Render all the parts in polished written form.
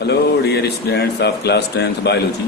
Hello dear students of class 10th biology.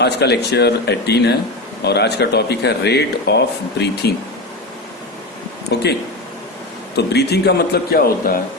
आज का lecture 18 है और आज का टॉपिक है रेट ऑफ ब्रीथिंग। ओके, तो ब्रीथिंग का मतलब क्या होता है?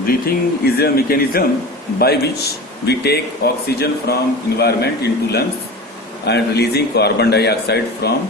Breathing is a mechanism by which we take oxygen from environment into lungs and releasing carbon dioxide from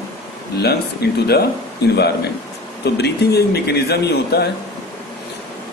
lungs into the environment. तो ब्रीथिंग एक मैकेनिज्म ही होता है।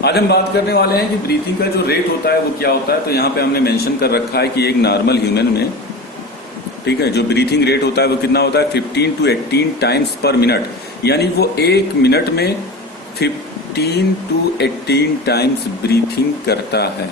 आज हम बात करने वाले हैं कि ब्रीथिंग का जो रेट होता है वो क्या होता है। तो यहाँ पे हमने मेंशन कर रखा है कि एक नॉर्मल ह्यूमन में, ठीक है, जो ब्रीथिंग रेट होता है वो कितना होता है 15 to 18 टाइम्स पर मिनट, यानी वो एक मिनट में 15 to 18 टाइम्स ब्रीथिंग करता है।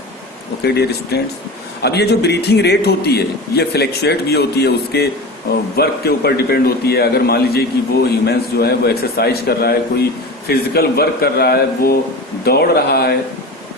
ओके डियर स्टूडेंट्स, अब ये जो ब्रीथिंग रेट होती है ये फ्लैक्चुएट भी होती है, उसके वर्क के ऊपर डिपेंड होती है। अगर मान लीजिए कि वो ह्यूमंस जो है वो एक्सरसाइज कर रहा है, कोई फिजिकल वर्क कर रहा है, वो दौड़ रहा है,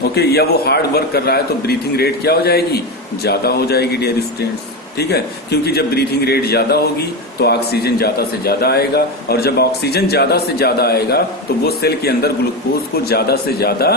ओके, या वो हार्ड वर्क कर रहा है, तो ब्रीथिंग रेट क्या हो जाएगी? ज्यादा हो जाएगी डियर स्टूडेंट्स, ठीक है। क्योंकि जब ब्रीथिंग रेट ज्यादा होगी तो ऑक्सीजन ज्यादा से ज्यादा आएगा, और जब ऑक्सीजन ज्यादा से ज्यादा आएगा तो वो सेल के अंदर ग्लूकोज को ज्यादा से ज्यादा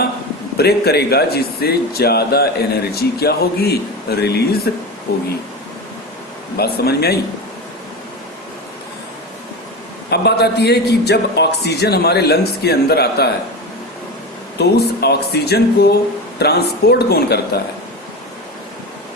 ब्रेक करेगा, जिससे ज्यादा एनर्जी क्या होगी? रिलीज होगी। बात समझ में आई? अब बात आती है कि जब ऑक्सीजन हमारे लंग्स के अंदर आता है तो उस ऑक्सीजन को ट्रांसपोर्ट कौन करता है?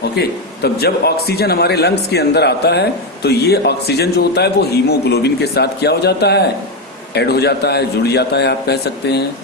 ओके, तब जब ऑक्सीजन हमारे लंग्स के अंदर आता है तो ये ऑक्सीजन जो होता है वो हीमोग्लोबिन के साथ क्या हो जाता है? ऐड हो जाता है, जुड़ जाता है, आप कह सकते हैं,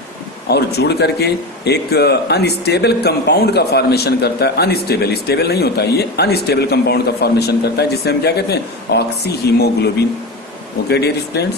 और जुड़ करके एक अनस्टेबल कंपाउंड का फॉर्मेशन करता है। अनस्टेबल, स्टेबल नहीं होता है, ये अनस्टेबल कंपाउंड का फॉर्मेशन करता है, जिससे हम क्या कहते हैं? Oxy haemoglobin. Okay dear students,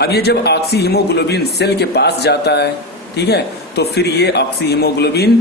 अब ये जब ऑक्सी हीमोग्लोबिन सेल के पास जाता है, ठीक है, तो फिर ये ऑक्सी हीमोग्लोबिन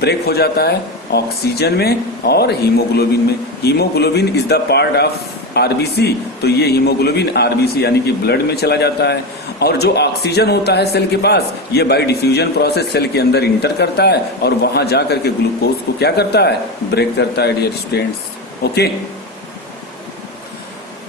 ब्रेक हो जाता है ऑक्सीजन में और हीमोग्लोबिन में। Haemoglobin is the part of RBC, तो ये हीमोग्लोबिन आरबीसी यानी कि ब्लड में चला जाता है, और जो ऑक्सीजन होता है सेल के पास, ये बाय डिफ्यूजन प्रोसेस सेल के अंदर इंटर करता है और वहां जाकर के ग्लूकोज को क्या करता है? ब्रेक करता है डियर स्टूडेंट्स। ओके,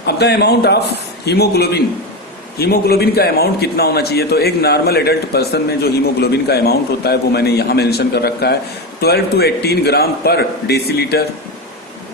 अब the amount of haemoglobin, haemoglobin का अमाउंट कितना होना चाहिए? तो एक नॉर्मल एडल्ट पर्सन में जो हीमोग्लोबिन का अमाउंट होता है वो मैंने यहां मेंशन कर रखा है, 12 to 18 ग्राम पर डेसीलीटर।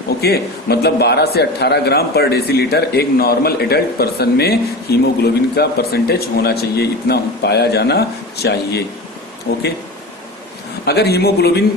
ओके, मतलब 12 से 18 ग्राम पर डेसीलीटर एक नॉर्मल एडल्ट पर्सन में हीमोग्लोबिन का परसेंटेज होना चाहिए, इतना पाया जाना चाहिए। ओके, अगर हीमोग्लोबिन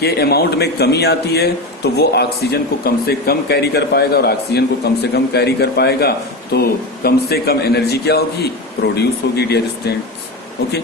के अमाउंट में कमी आती है तो वो ऑक्सीजन को कम से कम कैरी कर पाएगा, और ऑक्सीजन को कम से कम कैरी कर पाएगा तो कम से कम एनर्जी क्या होगी? प्रोड्यूस होगी dear students. Okay,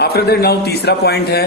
after that now तीसरा पॉइंट है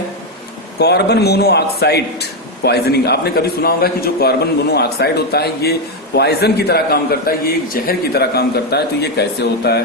कार्बन मोनोऑक्साइड पॉइजनिंग। आपने कभी सुना होगा कि जो कार्बन मोनोऑक्साइड होता है ये पॉइजन की तरह काम करता है, ये एक जहर की तरह काम करता है। तो ये कैसे होता है?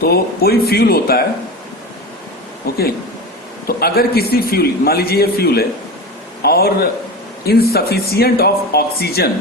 तो कोई फ्यूल होता है, ओके, तो अगर किसी फ्यूल, मान लीजिए ये फ्यूल है और insufficient of oxygen,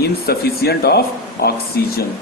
insufficient of oxygen,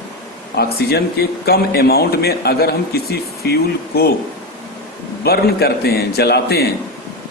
oxygen के कम अमाउंट में अगर हम किसी फ्यूल को बर्न करते हैं, जलाते हैं,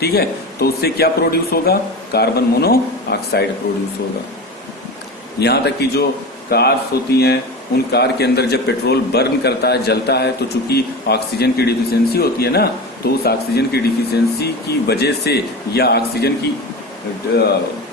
ठीक है, तो उससे क्या प्रोड्यूस होगा? कार्बन मोनोऑक्साइड प्रोड्यूस होगा। यहां तक कि जो कार्स होती हैं, उन कार के अंदर जब पेट्रोल बर्न करता है, जलता है, तो चूंकि ऑक्सीजन की डिफिशियंसी होती है ना, तो उस ऑक्सीजन की डिफिशियंसी की वजह से या ऑक्सीजन की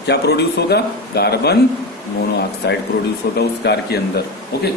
क्या प्रोड्यूस होगा? कार्बन मोनोऑक्साइड प्रोड्यूस होगा उस कार के अंदर। ओके,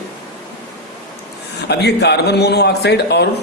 अब ये कार्बन मोनोऑक्साइड और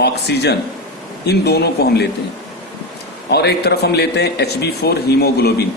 ऑक्सीजन, इन दोनों को हम लेते हैं और एक तरफ हम लेते हैं Hb4 हीमोग्लोबिन।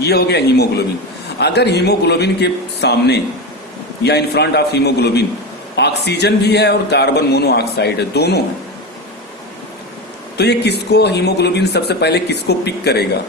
ये हो गया हीमोग्लोबिन। अगर हीमोग्लोबिन के सामने या in front of haemoglobin oxygen भी है और कार्बन मोनोऑक्साइड है, दोनों है, तो ये किसको, हीमोग्लोबिन सबसे पहले किसको पिक करेगा?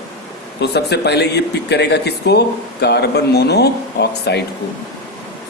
तो सबसे पहले ये पिक करेगा किसको? कार्बन मोनोऑक्साइड को।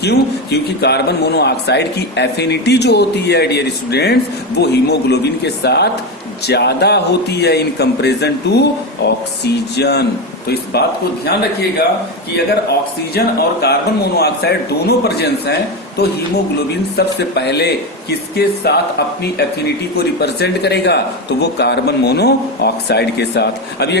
क्यों? क्योंकि कार्बन मोनोऑक्साइड की एफिनिटी जो होती है डियर स्टूडेंट्स, वो हीमोग्लोबिन के साथ ज्यादा होती है इन कंपेरिजन टू ऑक्सीजन। तो इस बात को ध्यान रखिएगा कि अगर ऑक्सीजन और कार्बन मोनोऑक्साइड दोनों प्रेजेंस हैं तो हीमोग्लोबिन सबसे पहले किसके साथ अपनी एफिनिटी को रिप्रेजेंट करेगा? तो वो कार्बन मोनोऑक्साइड के साथ। अब ये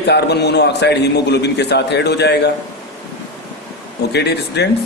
कार्बन मोनोऑक्साइड हीमोग्लोबिन के साथ ऐड हो जाएगा। ओके डियर स्टूडेंट्स,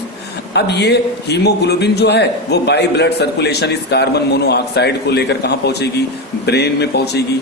अब ये हीमोग्लोबिन जो है वो बाई ब्लड सर्कुलेशन इस कार्बन मोनोऑक्साइड को लेकर कहां पहुंचेगी, ब्रेन में पहुंचेगी।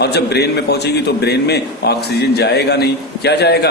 और जब ब्रेन में पहुंचेगी तो ब्रेन में ऑक्सीजन जाएगा नहीं, क्या जाएगा,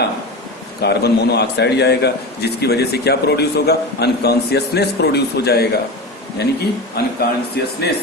कार्बन मोनोऑक्साइड जाएगा, जिसकी वजह से क्या प्रोड्यूस होगा, अनकॉन्शियसनेस प्रोड्यूस हो जाएगा, यानी कि अनकॉन्शियसनेस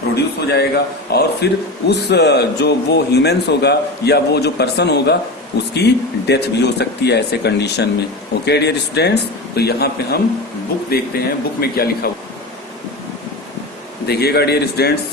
प्रोड्यूस हो जाएगा। और फिर उस जो वो ह्यूमंस होगा या वो जो पर्सन होगा उसकी डेथ भी हो सकती है ऐसे कंडीशन में। ओके डियर स्टूडेंट्स, तो यहाँ पे हम बुक देखते हैं, बुक में क्या लिखा हुआ देखिएगा डियर स्टूडेंट्स।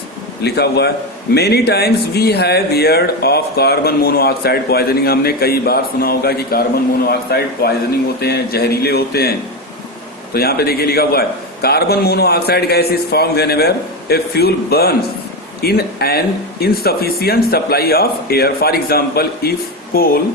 लिखा हुआ है, many times we have heard of carbon monoxide poisoning. हमने कई बार सुना होगा कि कार्बन मोनोऑक्साइड पॉइजनिंग होते हैं, जहरीले होते हैं। तो यहाँ पे देखिए लिखा हुआ है, carbon monoxide gas is form whenever a fuel Burns in an insufficient supply of air. For example, if coal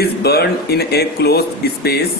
is burned in a closed space,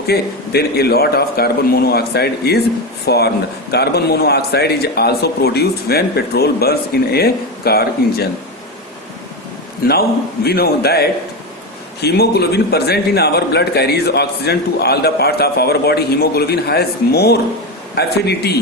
okay, then a lot of carbon monoxide is formed. Carbon monoxide is also produced when petrol burns in a car engine. Now we know that hemoglobin present in our blood carries oxygen to all the parts of our body. Hemoglobin has more affinity.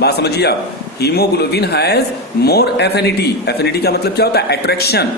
बात समझिए आप, haemoglobin has more affinity. Affinity का मतलब क्या होता है, attraction,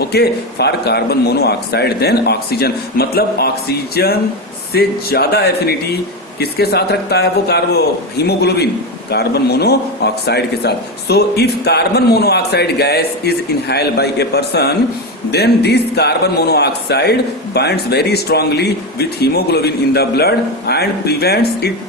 okay, for carbon monoxide then oxygen. मतलब oxygen से ज्यादा एफिनिटी किसके साथ रखता है वो हीमोग्लोबिन, कार्बन मोनोऑक्साइड के साथ। So if carbon monoxide gas is inhaled by a person, then this carbon monoxide binds very strongly with hemoglobin in the blood and prevents it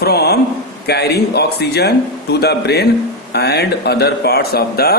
from carrying oxygen to the brain and other parts of the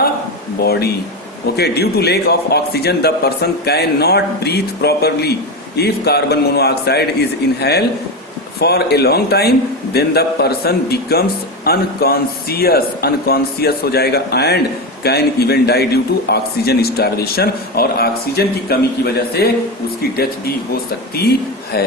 body. Okay, due to lack of oxygen, the person cannot breathe properly. If carbon monoxide is inhaled for a long time, then the person becomes unconscious हो जाएगा and can even die due to oxygen starvation, और oxygen की कमी की वजह से उसकी death भी हो सकती है।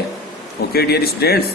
ओके डियर स्टूडेंट्स,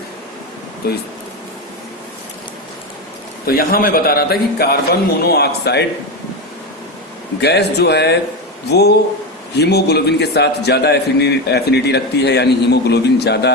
तो यहां मैं बता रहा था कि कार्बन मोनोऑक्साइड गैस जो है वो हीमोग्लोबिन के साथ ज्यादा एफिनिटी रखती है, यानी हीमोग्लोबिन ज्यादा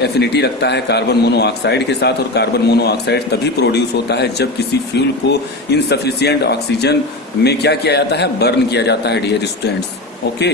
एफिनिटी रखता है कार्बन मोनोऑक्साइड के साथ। और कार्बन मोनोऑक्साइड तभी प्रोड्यूस होता है जब किसी फ्यूल को इनसफिशिएंट ऑक्सीजन में क्या किया जाता है, बर्न किया जाता है डियर स्टूडेंट्स। ओके,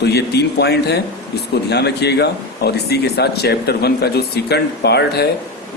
तो ये 3 पॉइंट है, इसको ध्यान रखिएगा। और इसी के साथ चैप्टर 1 का जो सेकंड पार्ट है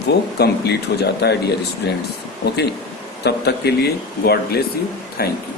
वो कंप्लीट हो जाता है डियर स्टूडेंट्स। ओके, तब तक के लिए God bless you, thank you.